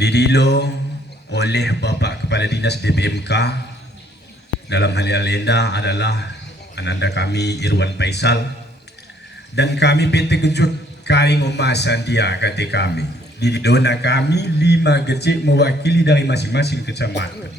didilo oleh Bapak Kepala Dinas DPMK dalam hal Enda adalah ananda kami Irwan Faisal, dan kami PT Kejut Karing Omas Sandia kata kami didona kami 5 kecik mewakili dari masing-masing kecamatan.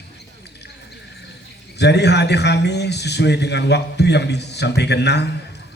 Jadi hadir kami sesuai dengan waktu yang disampaikan.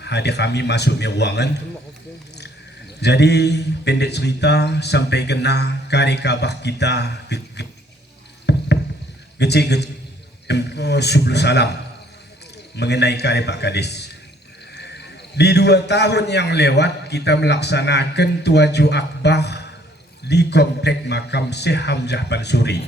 Hadir kami masuk di ruangan. Jadi pendek cerita sampai kena kari kabah kita kecil-kecil sebelum salam mengenai kari Pak Kades. Di 2 tahun yang lewat kita melaksanakan tuaju akbar di komplek makam Syekh Hamzah Pansuri.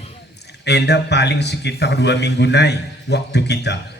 Enda paling sekitar 2 minggu naik waktu kita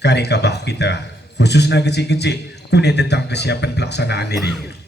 kari kabah kita khususnya kecil-kecil kuni tentang kesiapan pelaksanaan ini.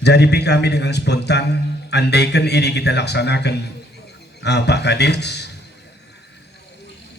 Jadi kami dengan spontan andaikan ini kita laksanakan Pak Kades,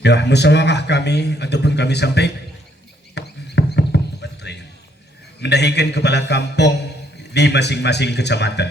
ya musyawarah kami ataupun kami sampai mendahikan kepala kampung di masing-masing kecamatan.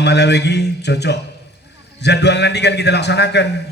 Malah lagi cocok jadwal nanti kan kita laksanakan.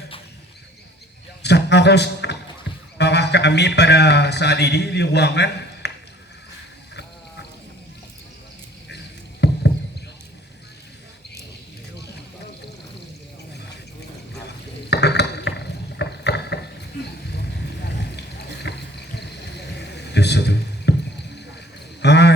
Harus arah kami pada saat ini di ruangan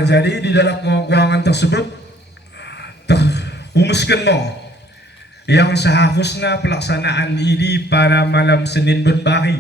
jadi di dalam ruangan tersebut terhumuskan yang seharusnya pelaksanaan ini pada malam Senin Benbari,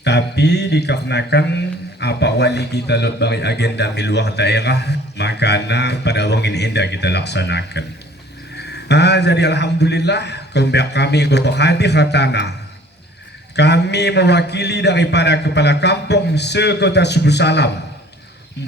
tapi dikarenakan apa wali kita lot bagi agenda di luar daerah, makanya pada wang ini indah kita laksanakan. Jadi alhamdulillah kami berhadir hatana. Kami mewakili daripada kepala kampung sekota Subuh Salam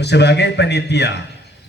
sebagai panitia.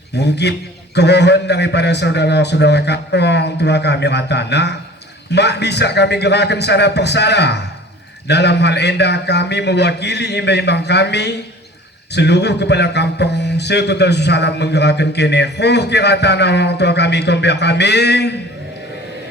Mungkin kerohan daripada saudara-saudara orang tua kami hatana, mak bisa kami gerakan secara persada. Dalam hal Enda kami mewakili imam-imam kami seluruh kepala kampung sekota Salam menggerakkan kene kira tanah orang tua kami komplek kami.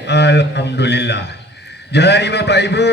Alhamdulillah. Jadi Bapak Ibu,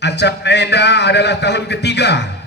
acara Enda adalah tahun ketiga,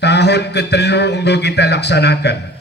tahun ketelu untuk kita laksanakan.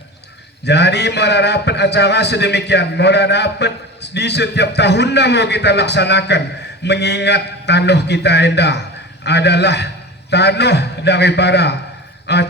Jadi mana dapat acara sedemikian, mana dapat di setiap tahun mau kita laksanakan, mengingat tanah kita Enda adalah tanah daripada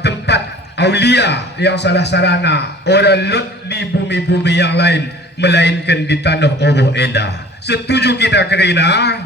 tempat aulia yang salah sarana orang lot di bumi-bumi yang lain melainkan di tanah Allah Enda. Setuju kita kerana?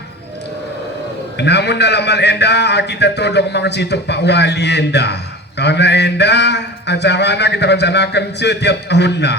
Namun dalam hal Enda kita todong mengsituk Pak Wali Enda, karena Enda acaranya kita rencanakan setiap tahunnya.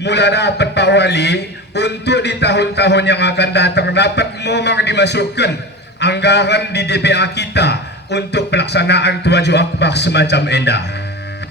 Mula dapat Pak Wali untuk di tahun-tahun yang akan datang dapat memang dimasukkan anggaran di DPA kita untuk pelaksanaan tuaju akbar semacam Enda.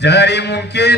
Jadi mungkin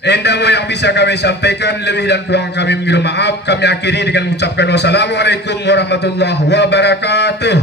Enda yang bisa kami sampaikan, lebih dan kurang kami minta maaf. Kami akhiri dengan mengucapkan wassalamualaikum warahmatullahi wabarakatuh.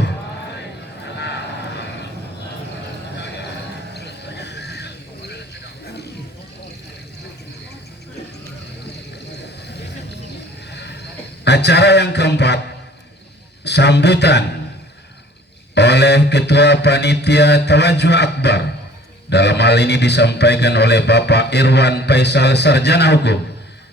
Acara yang keempat, sambutan oleh Ketua Panitia Tawajuh Akbar. Dalam hal ini disampaikan oleh Bapak Irwan Faisal Sarjana Hukum.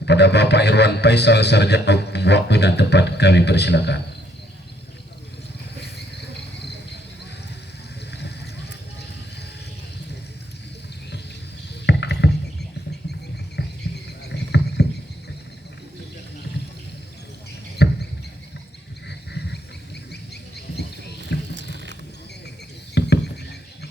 Kepada Bapak Irwan Faisal Sarjana Hukum, waktu dan tempat kami persilakan.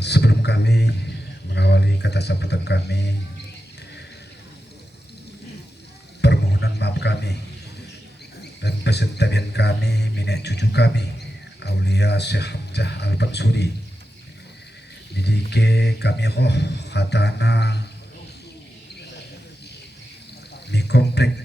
Sebelum kami mengawali kata sambutan kami, permohonan maaf kami dan pesertaan kami, minek cucu kami, Aulia Syekh Hamzah Al-Pansuri. Didike kami roh khatana di komplek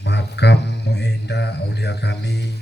makam Muenda Aulia kami,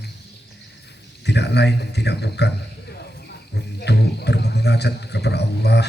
tidak lain tidak bukan untuk bermunajat kepada Allah,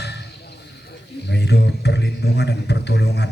menghidup perlindungan perlindungan dan pertolongan,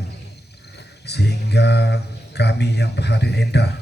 sehingga kami yang berhadir enda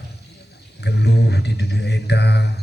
geluh di dunia enda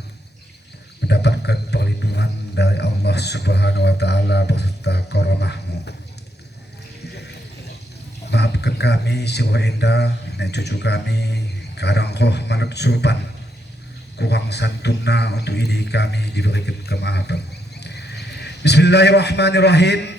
mendapatkan perlindungan dari Allah Subhanahu wa Ta'ala beserta karamahmu. Maafkan kami siwa enda dan cucu kami kadang roh manut sulpan kurang santunna, untuk ini kami diberikan kemaafan. Bismillahirrahmanirrahim.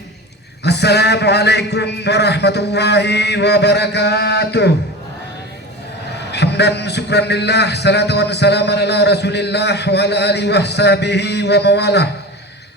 Assalamualaikum warahmatullahi wabarakatuh. Hamdan syukran lillah, salatu wa salaman ala rasulillah wa ala alihi wa sahbihi wa mawalah.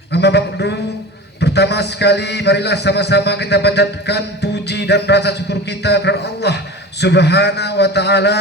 Amma ba'du, pertama sekali marilah sama-sama kita panjatkan puji dan rasa syukur kita kepada Allah Subhanahu wa Ta'ala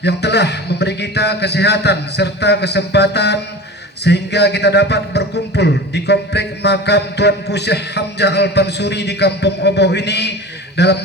yang telah memberi kita kesehatan serta kesempatan sehingga kita dapat berkumpul di komplek makam Tuanku Syekh Hamzah Al-Pansuri di Kampung Oboh ini dalam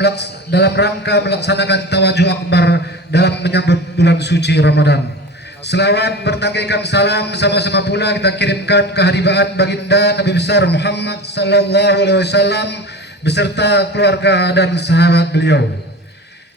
rangka melaksanakan tawajuh akbar dalam menyambut bulan suci Ramadan. Selawat bertangkaikan salam sama-sama pula kita kirimkan keharibaan baginda Nabi besar Muhammad sallallahu alaihi wasallam beserta keluarga dan sahabat beliau.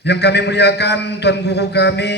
Yang kami muliakan Tuan Guru kami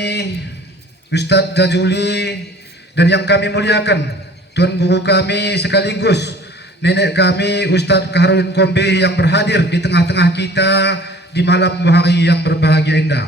Ustadz Jajuli, dan yang kami muliakan Tuan Guru kami sekaligus nenek kami Ustadz Kaharudin Kombe yang berhadir di tengah-tengah kita di malam hari yang berbahagia indah.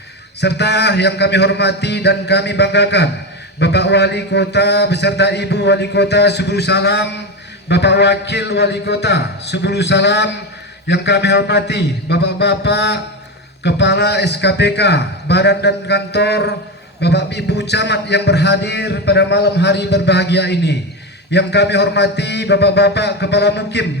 Serta yang kami hormati dan kami banggakan Bapak Wali Kota beserta Ibu Wali Kota Subulu Salam, Bapak Wakil Wali Kota Subulu Salam, yang kami hormati Bapak-bapak Kepala SKPK, Badan dan Kantor, Bapak Ibu Camat yang berhadir pada malam hari berbahagia ini. Yang kami hormati Bapak-bapak Kepala Mukim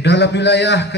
dalam wilayah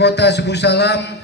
Kota Subulu Salam,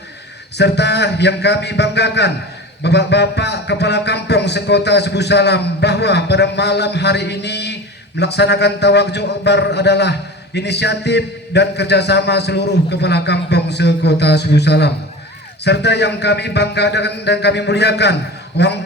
serta yang kami banggakan Bapak-bapak Kepala Kampung sekota Subulu Salam, bahwa pada malam hari ini melaksanakan tawajuh akbar adalah inisiatif dan kerjasama seluruh Kepala Kampung sekota Subulu Salam. Serta yang kami banggakan dan kami muliakan orang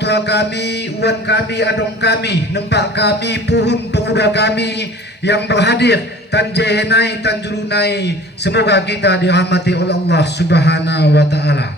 tua kami, uan kami, adong kami, nempak kami, puhun pemuda kami yang berhadir tanjehenai tanjulunai. Semoga kita dirahmati oleh Allah Subhanahu wa Ta'ala.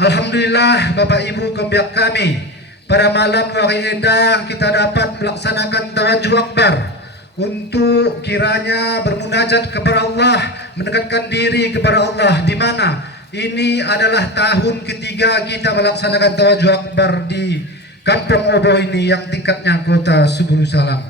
Alhamdulillah Bapak Ibu kembiak kami, pada malam hari indah kita dapat melaksanakan tawajuh akbar untuk kiranya bermunajat kepada Allah, mendekatkan diri kepada Allah, di mana ini adalah tahun ketiga kita melaksanakan tawajuh akbar di Kampung Oboh ini yang tingkatnya kota Subulu Salam.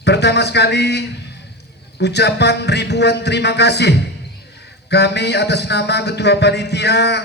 Pertama sekali ucapan ribuan terima kasih kami atas nama Ketua Panitia.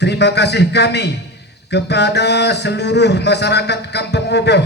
Terima kasih kami kepada seluruh masyarakat Kampung Oboh,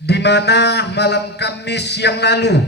di mana malam Kamis yang lalu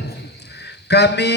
kami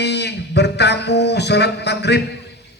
bertamu sholat maghrib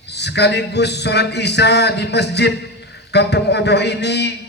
sekaligus sholat isya di masjid Kampung Oboh ini,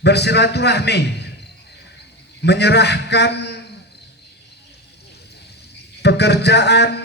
bersilaturahmi, menyerahkan pekerjaan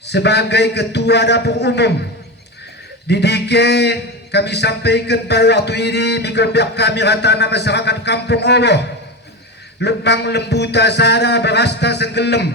sebagai ketua dapur umum di DK. Kami sampaikan pada waktu ini mikrobiak kami ratana masyarakat Kampung Oboh, lubang lembu tasada berasta senggelem,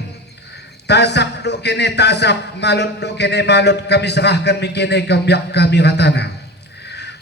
tasak dok kene tasak, malut dok kene malut, kami serahkan mikene kambiak kami ratana.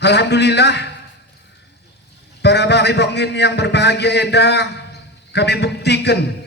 Alhamdulillah para bari bangin yang berbahagia eda, kami buktikan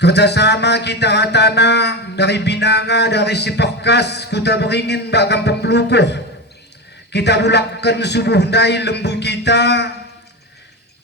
kerjasama kita ratana dari Binanga, dari Sipokkas, Kuta Beringin, Mbak Kampung Pelukuh. Kita bulakkan subuh dai lembu kita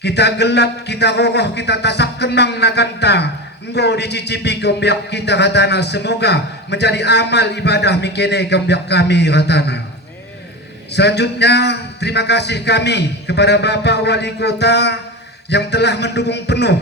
gelap, kita roh, kita tasak kenang nakanta. Engkau dicicipi kembiak kita ratana, semoga menjadi amal ibadah mikene kembiak kami ratana. Selanjutnya terima kasih kami kepada Bapak Wali Kota yang telah mendukung penuh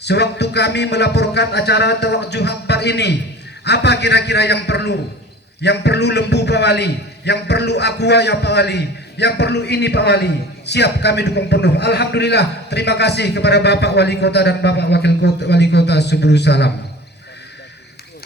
sewaktu kami melaporkan acara tawajuh akbar ini. Apa kira-kira yang perlu? Yang perlu lembu Pak Wali, yang perlu aqua ya Pak Wali, yang perlu ini Pak Wali. Siap, kami dukung penuh. Alhamdulillah, terima kasih kepada Bapak Wali Kota dan Bapak Wakil Wali Kota Subulu Salam.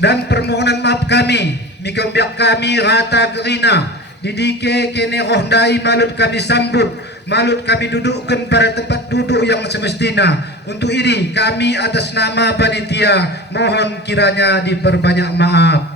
Dan permohonan maaf kami, mikombiak kami rata gerina, didike kene rohdai malut kami sambut, malut kami dudukkan pada tempat duduk yang semestinya. Untuk ini kami atas nama panitia mohon kiranya diperbanyak maaf.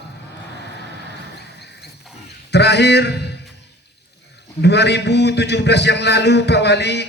Terakhir 2017 yang lalu Pak Wali,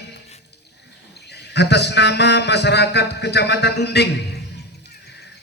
atas nama masyarakat Kecamatan Runding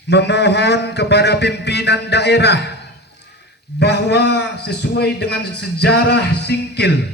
memohon kepada pimpinan daerah bahwa sesuai dengan sejarah Singkil,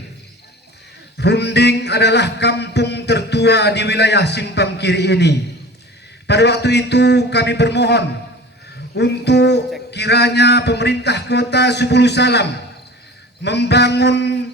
Runding adalah kampung tertua di wilayah Simpang Kiri ini. Pada waktu itu kami bermohon untuk kiranya pemerintah kota Subulu Salam membangun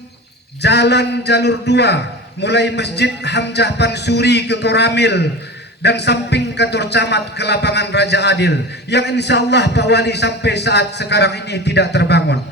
jalan jalur 2 mulai Masjid Hamzah Pansuri ke Koramil dan samping kantor camat ke lapangan Raja Adil, yang insya Allah Pak Wali sampai saat sekarang ini tidak terbangun.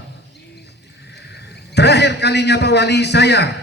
Terakhir kalinya Pak Wali, saya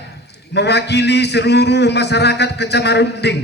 mewakili seluruh masyarakat Kecamatan Runding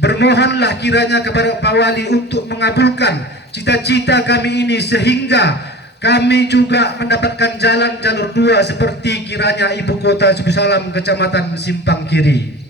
bermohonlah kiranya kepada Pak Wali untuk mengabulkan cita-cita kami ini, sehingga kami juga mendapatkan jalan jalur 2 seperti kiranya ibu kota Subulu Salam Kecamatan Simpang Kiri.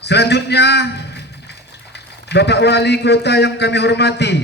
Selanjutnya Bapak Wali Kota yang kami hormati,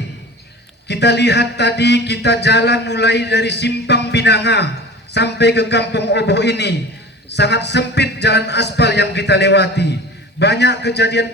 kita lihat tadi kita jalan mulai dari Simpang Binanga sampai ke Kampung Oboh ini sangat sempit jalan aspal yang kita lewati. Banyak kejadian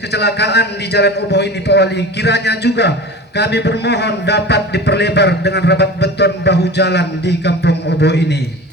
kecelakaan di jalan Oboh ini Pak Wali. Kiranya juga kami bermohon dapat diperlebar dengan rabat beton bahu jalan di Kampung Oboh ini.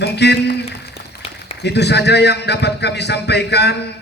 Mungkin itu saja yang dapat kami sampaikan.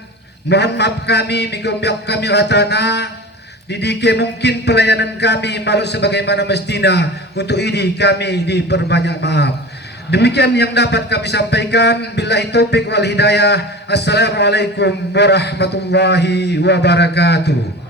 Mohon maaf kami, migombiak kami ratana, didike mungkin pelayanan kami malu sebagaimana mestinya. Untuk ini kami diperbanyak maaf. Demikian yang dapat kami sampaikan. Billahi taufik wal hidayah. Assalamualaikum warahmatullahi wabarakatuh.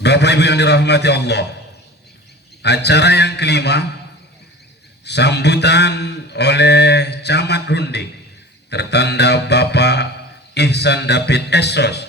Bapak Ibu yang dirahmati Allah, acara yang kelima, sambutan oleh Camat Runding tertanda Bapak Ihsan David Esos.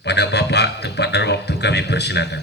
Kepada Bapak tepat dari waktu kami persilakan.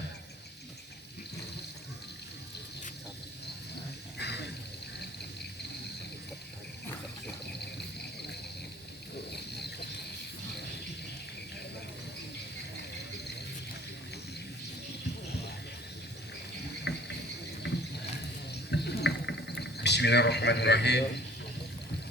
Bismillahirrahmanirrahim.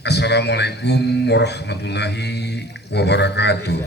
Assalamualaikum warahmatullahi wabarakatuh.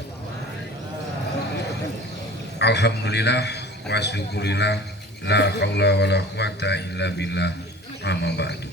Alhamdulillah wa syukurillah, la haula wa la quwata illa billah, amma ba'du.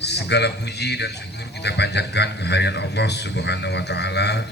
Segala puji dan syukur kita panjatkan kehadiran Allah Subhanahu wa taala,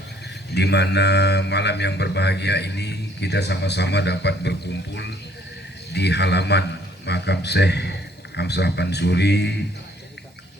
di mana malam yang berbahagia ini kita sama-sama dapat berkumpul di halaman makam Syekh Hamzah Pansuri,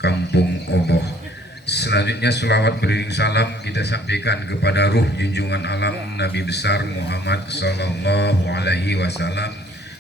Kampung Oboh. Selanjutnya selawat beriring salam kita sampaikan kepada ruh junjungan alam Nabi besar Muhammad Sallallahu Alaihi Wasallam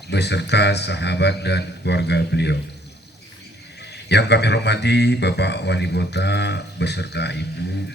beserta sahabat dan keluarga beliau. Yang kami hormati Bapak Wali Kota beserta Ibu,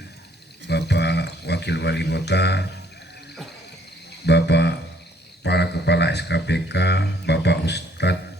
Bapak Wakil Wali Kota, Bapak para Kepala SKPK, Bapak Ustadz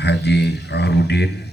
Haji Harudin,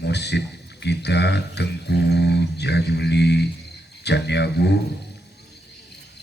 Musid kita Tengku Jajuli Caniagu,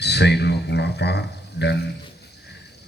Sayyidul Khulafa dan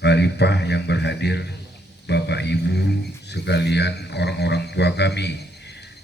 Khalifah yang berhadir, Bapak Ibu sekalian, orang-orang tua kami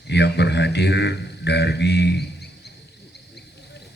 yang berhadir dari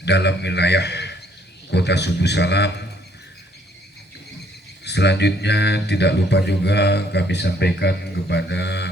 dalam wilayah Kota Subulu Salam. Selanjutnya tidak lupa juga kami sampaikan kepada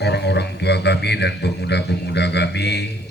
orang-orang tua kami dan pemuda-pemuda kami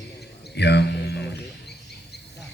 yang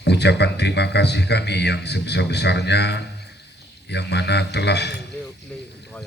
ucapan terima kasih kami yang sebesar-besarnya, yang mana telah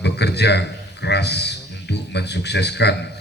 bekerja keras untuk mensukseskan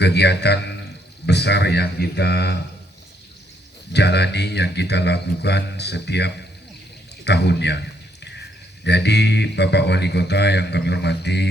kegiatan besar yang kita jalani, yang kita lakukan setiap tahunnya. Jadi Bapak Wali Kota yang kami hormati,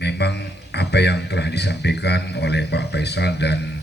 memang apa yang telah disampaikan oleh Pak Faisal dan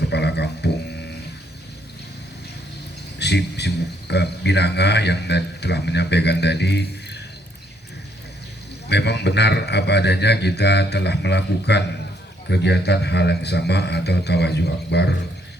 Kepala Kampung Binanga yang telah menyampaikan tadi, memang benar apa adanya. Kita telah melakukan kegiatan hal yang sama atau tawajuh akbar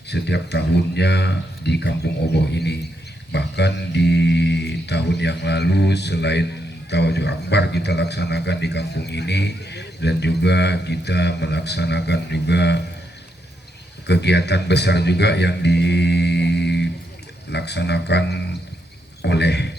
setiap tahunnya di Kampung Oboh ini. Bahkan di tahun yang lalu selain Tawajud Akbar kita laksanakan di kampung ini, dan juga kita melaksanakan juga kegiatan besar juga yang dilaksanakan oleh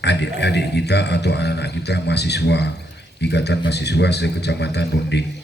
adik-adik kita atau anak-anak kita mahasiswa, Ikatan Mahasiswa se-Kecamatan Runding.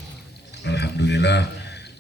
Alhamdulillah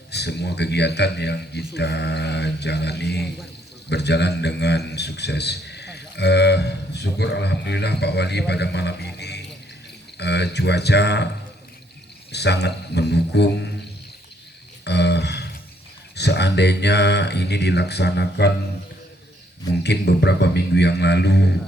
semua kegiatan yang kita jalani berjalan dengan sukses. Syukur alhamdulillah Pak Wali, pada malam ini cuaca sangat mendukung. Seandainya ini dilaksanakan mungkin beberapa minggu yang lalu,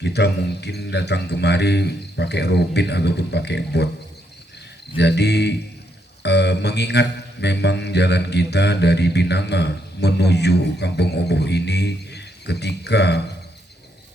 kita mungkin datang kemari pakai robin ataupun pakai bot. Jadi mengingat memang jalan kita dari Binanga menuju Kampung Oboh ini ketika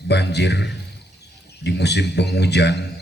banjir di musim penghujan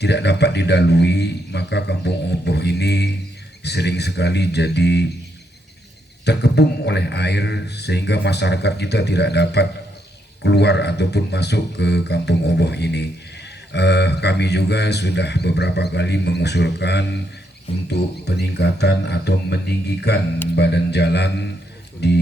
tidak dapat dilalui, maka Kampung Oboh ini sering sekali jadi terkepung oleh air sehingga masyarakat kita tidak dapat keluar ataupun masuk ke Kampung Oboh ini. Kami juga sudah beberapa kali mengusulkan untuk peningkatan atau meninggikan badan jalan di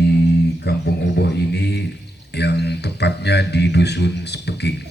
Kampung Oboh ini, yang tepatnya di Dusun Speking.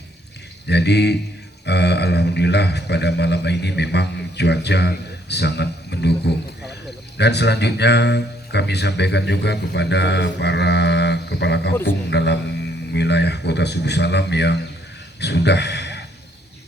Jadi alhamdulillah pada malam ini memang cuaca sangat mendukung. Dan selanjutnya kami sampaikan juga kepada para kepala kampung dalam wilayah Kota Subuh Salam yang sudah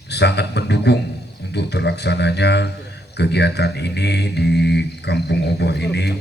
sangat mendukung untuk terlaksananya kegiatan ini di Kampung Oboh ini.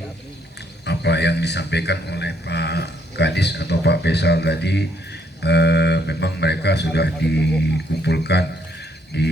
Apa yang disampaikan oleh Pak Kadis atau Pak Faisal tadi, memang mereka sudah dikumpulkan di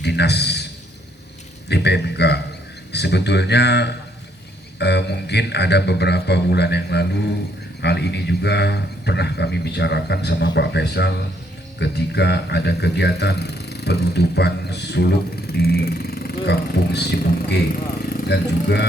dinas DPMK. Sebetulnya mungkin ada beberapa bulan yang lalu hal ini juga pernah kami bicarakan sama Pak Faisal ketika ada kegiatan penutupan suluk di Kampung Sibungke, dan juga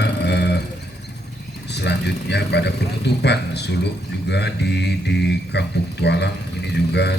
selanjutnya pada penutupan suluk juga di Kampung Tualang ini juga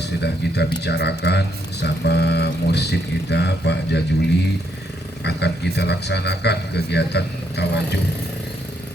sudah kita bicarakan sama mursyid kita Pak Jajuli, akan kita laksanakan kegiatan Tawajud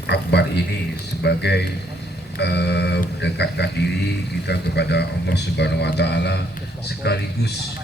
Akbar ini sebagai mendekatkan diri kita kepada Allah Subhanahu wa Ta'ala, sekaligus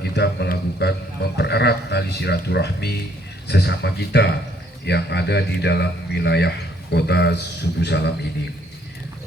kita melakukan mempererat tali silaturahmi sesama kita yang ada di dalam wilayah Kota Subuh Salam ini.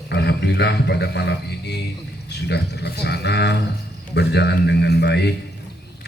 Alhamdulillah pada malam ini sudah terlaksana, berjalan dengan baik,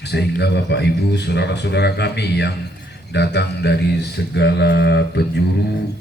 sehingga Bapak Ibu saudara-saudara kami yang datang dari segala penjuru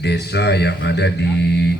desa yang ada di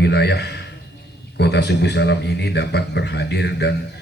wilayah Kota Subuh Salam ini dapat berhadir dan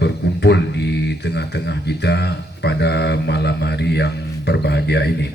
berkumpul di tengah-tengah kita pada malam hari yang berbahagia ini.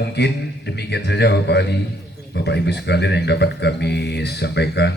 Mungkin demikian saja Bapak Ali, Bapak Ibu sekalian yang dapat kami sampaikan,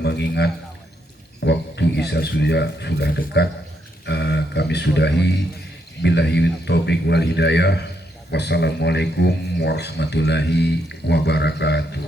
mengingat waktu Isya sudah dekat. Kami sudahi. Billahi taufiq wal hidayah. Wassalamualaikum warahmatullahi wabarakatuh.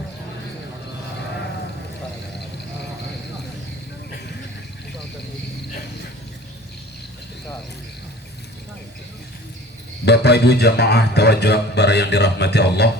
Bapak Ibu jamaah Tawajud Akbar yang dirahmati Allah,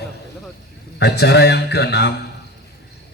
acara yang ke-6,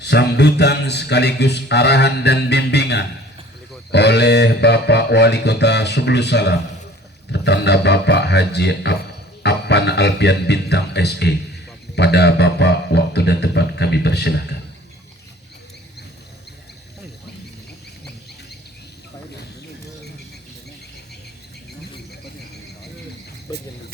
sambutan sekaligus arahan dan bimbingan oleh Bapak Wali Kota Subuh Salam, tertanda Bapak Haji Appan Alpian Bintang SE. Pada Bapak waktu dan tempat kami persilahkan.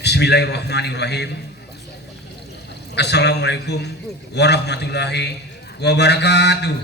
Bismillahirrahmanirrahim. Assalamualaikum warahmatullahi wabarakatuh.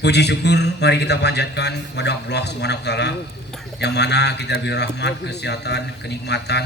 Puji syukur mari kita panjatkan kepada Allah SWT yang mana kita beri rahmat, kesehatan, kenikmatan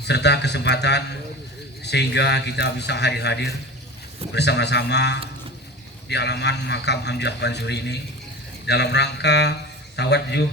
serta kesempatan sehingga kita bisa hadir bersama-sama di halaman makam Amjad Bansuri ini dalam rangka tawadjuh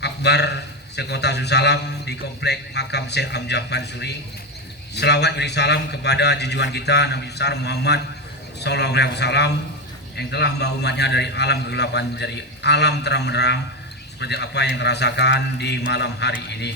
akbar sekota Susalam di komplek makam Syekh Amjad Bansuri. Selawat beri salam kepada junjungan kita Nabi besar Muhammad Sallallahu Alaihi Wasallam yang telah membawa umatnya dari alam kegelapan menjadi alam terang-benderang seperti apa yang rasakan di malam hari ini.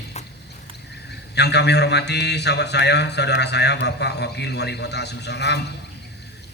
Yang kami hormati sahabat saya, saudara saya, Bapak Wakil Wali Kota Susalam,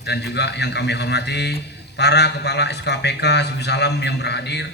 dan juga yang kami hormati para kepala SKPK Susalam yang berhadir,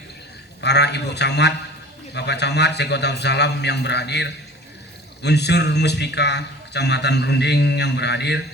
para Ibu Camat, Bapak Camat Sekota Susalam yang berhadir, unsur Muspika Kecamatan Runding yang berhadir,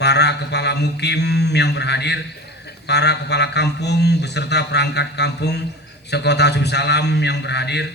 para kepala mukim yang berhadir, para kepala kampung beserta perangkat kampung Sekota Susalam yang berhadir,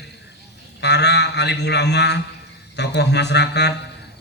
para alim ulama, tokoh masyarakat,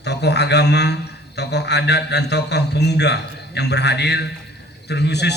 tokoh agama, tokoh adat dan tokoh pemuda yang berhadir, terkhusus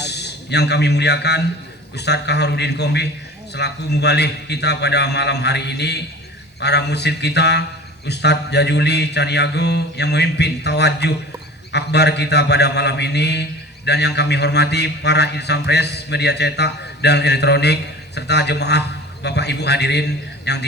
yang kami muliakan Ustadz Kaharudin Kombi selaku mubalik kita pada malam hari ini, para musid kita Ustadz Jajuli Caniago yang memimpin tawadjuh akbar kita pada malam ini, dan yang kami hormati para insan pers, media cetak dan elektronik serta jemaah Bapak Ibu hadirin yang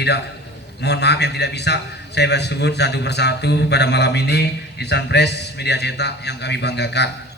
mohon maaf yang tidak bisa saya sebut satu persatu pada malam ini, insan pres, media cetak yang kami banggakan.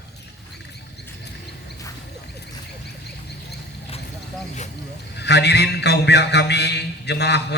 Hadirin kaum pihak kami, jemaah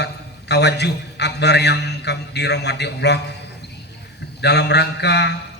tawadjuh akbar yang dirahmati Allah, dalam rangka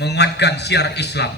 menguatkan syiar Islam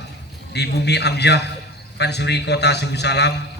di bumi Amjad Bansuri Kota Susalam,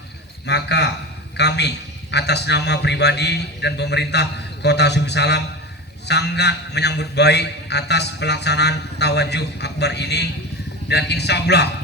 maka kami atas nama pribadi dan pemerintah Kota Susalam sangat menyambut baik atas pelaksanaan tawadjuh akbar ini, dan insya Allah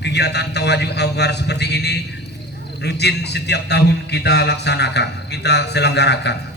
kegiatan tawadjuh akbar seperti ini rutin setiap tahun kita laksanakan, kita selenggarakan.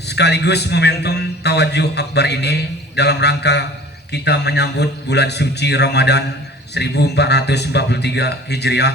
Sekaligus momentum tawadjuh akbar ini dalam rangka kita menyambut bulan suci Ramadan 1443 Hijriah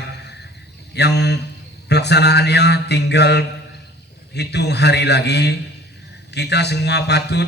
yang pelaksanaannya tinggal hitung hari lagi. Kita semua patut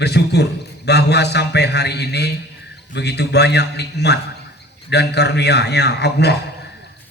bersyukur bahwa sampai hari ini begitu banyak nikmat dan karunia-Nya Allah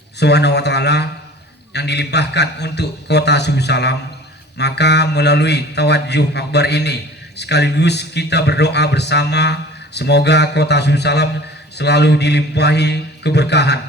SWT yang dilimpahkan untuk Kota Susalam. Maka melalui tawadjuh akbar ini sekaligus kita berdoa bersama semoga Kota Susalam selalu dilimpahi keberkahan,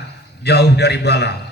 jauh dari bala.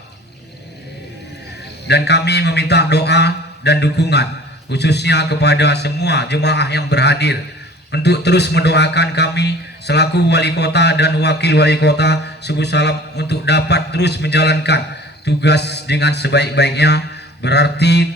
Dan kami meminta doa dan dukungan khususnya kepada semua jemaah yang berhadir untuk terus mendoakan kami selaku wali kota dan wakil wali kota Susalam untuk dapat terus menjalankan tugas dengan sebaik-baiknya, berarti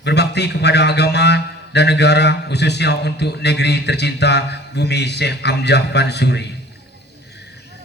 berbakti kepada agama dan negara, khususnya untuk negeri tercinta bumi Syekh Amjad Bansuri.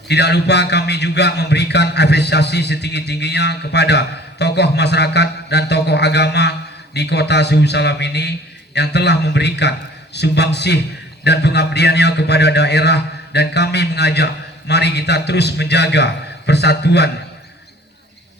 Tidak lupa kami juga memberikan apresiasi setinggi-tingginya kepada tokoh masyarakat dan tokoh agama di Kota Susalam ini yang telah memberikan sumbangsih dan pengabdiannya kepada daerah, dan kami mengajak mari kita terus menjaga persatuan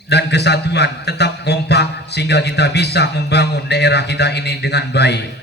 dan kesatuan, tetap kompak sehingga kita bisa membangun daerah kita ini dengan baik.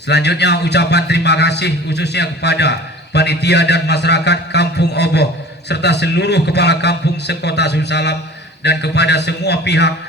Selanjutnya ucapan terima kasih khususnya kepada panitia dan masyarakat Kampung Oboh serta seluruh kepala kampung sekota Susalam, dan kepada semua pihak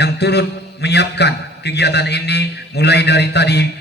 yang turut menyiapkan kegiatan ini mulai dari tadi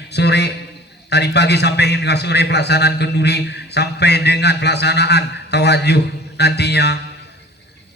pagi sampai hingga sore pelaksanaan kenduri sampai dengan pelaksanaan tawadjuh nantinya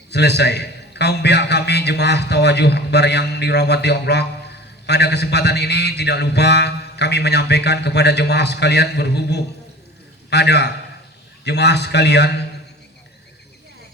selesai. Kaum pihak kami jemaah tawadjuh akbar yang dirahmati Allah, pada kesempatan ini tidak lupa kami menyampaikan kepada jemaah sekalian berhubung pada jemaah sekalian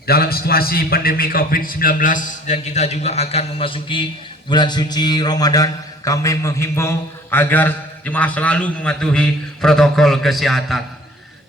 dalam situasi pandemi COVID-19 dan kita juga akan memasuki bulan suci Ramadan, kami menghimbau agar jemaah selalu mematuhi protokol kesehatan,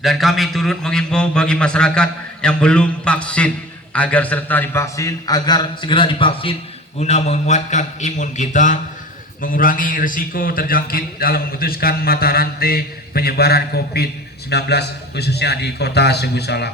dan kami turut menghimbau bagi masyarakat yang belum vaksin agar segera divaksin guna menguatkan imun kita. mengurangi risiko terjangkit dalam memutuskan mata rantai penyebaran COVID-19 khususnya di kota Subuh Salam.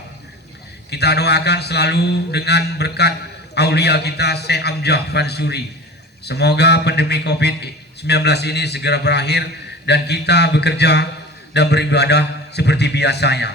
Kita doakan selalu dengan berkat aulia kita Syekh Amjad Fansuri. Semoga pandemi COVID-19 ini segera berakhir dan kita bekerja dan beribadah seperti biasanya.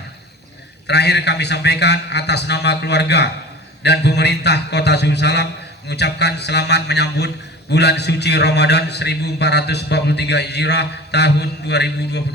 Terakhir kami sampaikan atas nama keluarga dan pemerintah Kota Subuh Salam mengucapkan selamat menyambut bulan suci Ramadan 1443 Hijriah tahun 2022.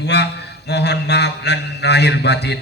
Mohon maaf dan lahir batin.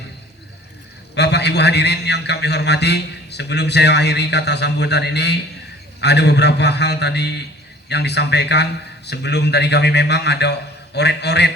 Bapak Ibu hadirin yang kami hormati, sebelum saya akhiri kata sambutan ini, ada beberapa hal tadi yang disampaikan. Sebelum tadi kami memang ada oret-oret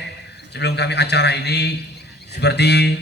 sebelum kami acara ini, seperti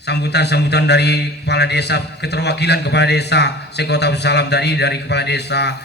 sambutan-sambutan dari kepala desa, keterwakilan kepala desa sekota Subuh Salam tadi, dari kepala desa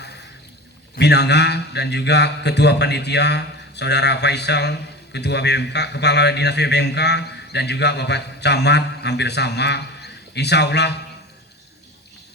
Binanga dan juga ketua panitia saudara Faisal, ketua BMK, kepala dinas BMK, dan juga Bapak Camat hampir sama. Insya Allah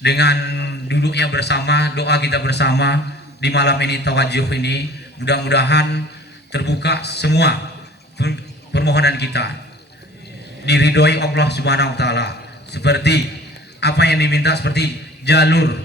dengan duduknya bersama, doa kita bersama di malam ini, tawajuh ini, mudah-mudahan terbuka semua permohonan kita, diridhoi Allah Subhanahu wa taala. Seperti apa yang diminta, seperti jalan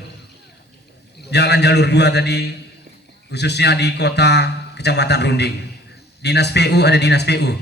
jalur 2 tadi, khususnya di kota Kecamatan Runding. Dinas PU, ada Dinas PU.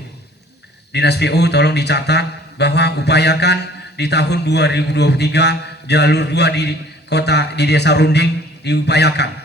Dinas PU tolong dicatat bahwa upayakan di tahun 2023 jalur 2 di kota, di desa Runding diupayakan.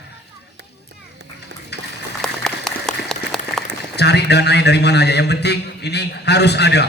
Cari dananya dari mana aja, yang penting ini harus ada.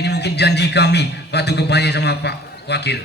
Ini mungkin janji kami waktu kampanye sama Pak Wakil.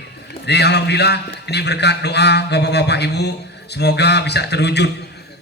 Jadi alhamdulillah ini berkat doa Bapak-bapak Ibu, semoga bisa terwujud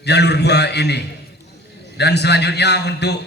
jalur 2 ini. Dan selanjutnya untuk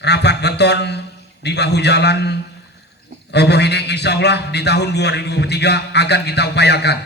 rapat beton di bahu jalan Oboh ini, insya Allah di tahun 2023 akan kita upayakan.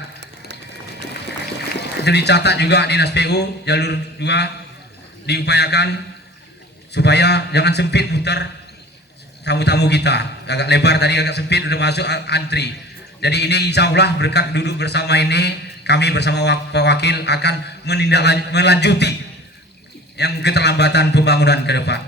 Itu dicatat juga Dinas PU, jalur 2 diupayakan supaya jangan sempit muter tamu-tamu kita. Agak lebar tadi, agak sempit udah masuk antri. Jadi ini insya Allah berkat duduk bersama ini, kami bersama Pak Wakil akan melanjuti yang keterlambatan pembangunan ke depan.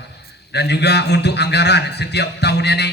Dan juga untuk anggaran setiap tahunnya nih,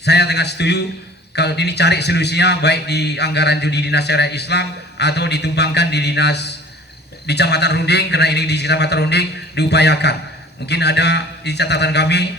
saya dengan setuju kalau ini cari solusinya, baik di anggaran di Dinas Syariah Islam atau ditumpangkan di dinas di Kecamatan Runding, karena ini di Kecamatan Runding diupayakan. Mungkin ada di catatan kami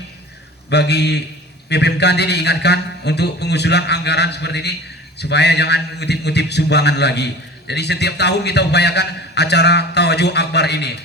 bagi BPMK nanti diingatkan untuk pengusulan anggaran seperti ini supaya jangan ngutip-ngutip sumbangan lagi. Jadi setiap tahun kita upayakan acara tawajuh akbar ini.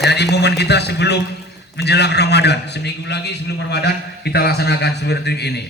Jadi momen kita sebelum menjelang Ramadan, seminggu lagi sebelum Ramadan kita laksanakan seperti ini.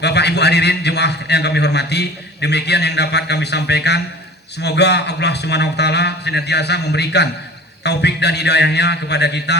Bapak Ibu hadirin jemaah yang kami hormati, demikian yang dapat kami sampaikan. Semoga Allah Subhanahu wa taala senantiasa memberikan taufik dan hidayahnya kepada kita,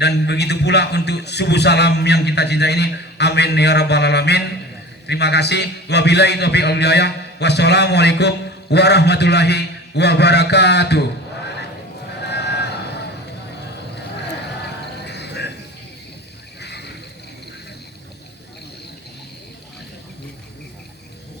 dan begitu pula untuk Subuh Salam yang kita cinta ini. Amin ya rabbal alamin. Terima kasih. Wabillahi taufiq wal hidayah. Wassalamualaikum warahmatullahi wabarakatuh.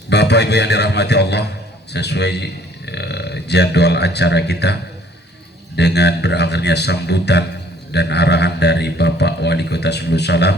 Bapak Ibu yang dirahmati Allah, sesuai jadwal acara kita dengan berakhirnya sambutan dan arahan dari Bapak Wali Kota Subuh Salam,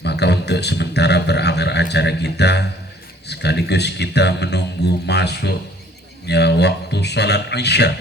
maka untuk sementara berakhir acara kita, sekaligus kita menunggu masuknya waktu sholat Isya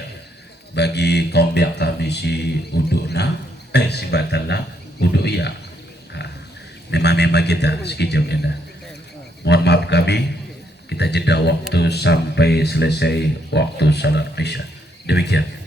bagi kaum pihak kami si Udukna, si Batala Uduk ya, memang kita sekejap indah. Mohon maaf kami, kita jeda waktu sampai selesai waktu salat Isya. Demikian.